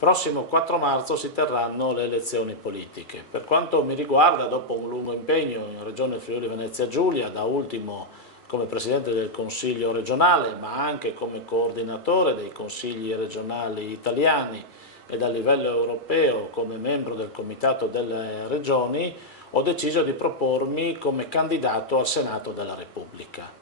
prossimo 4 marzo si terranno le elezioni politiche. Per quanto mi riguarda, dopo un lungo impegno in Regione Friuli Venezia Giulia, da ultimo come Presidente del Consiglio regionale, ma anche come coordinatore dei Consigli regionali italiani ed a livello europeo come membro del Comitato delle Regioni, ho deciso di propormi come candidato al Senato della Repubblica.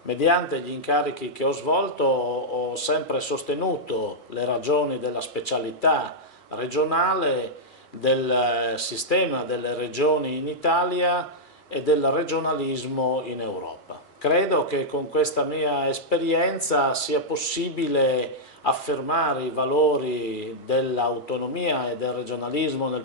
Mediante gli incarichi che ho svolto ho sempre sostenuto le ragioni della specialità regionale, del sistema delle regioni in Italia e del regionalismo in Europa. Credo che con questa mia esperienza sia possibile affermare i valori dell'autonomia e del regionalismo nel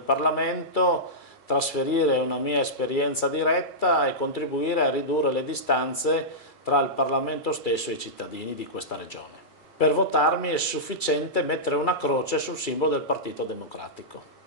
Parlamento, trasferire una mia esperienza diretta e contribuire a ridurre le distanze tra il Parlamento stesso e i cittadini di questa regione. Per votarmi è sufficiente mettere una croce sul simbolo del Partito Democratico.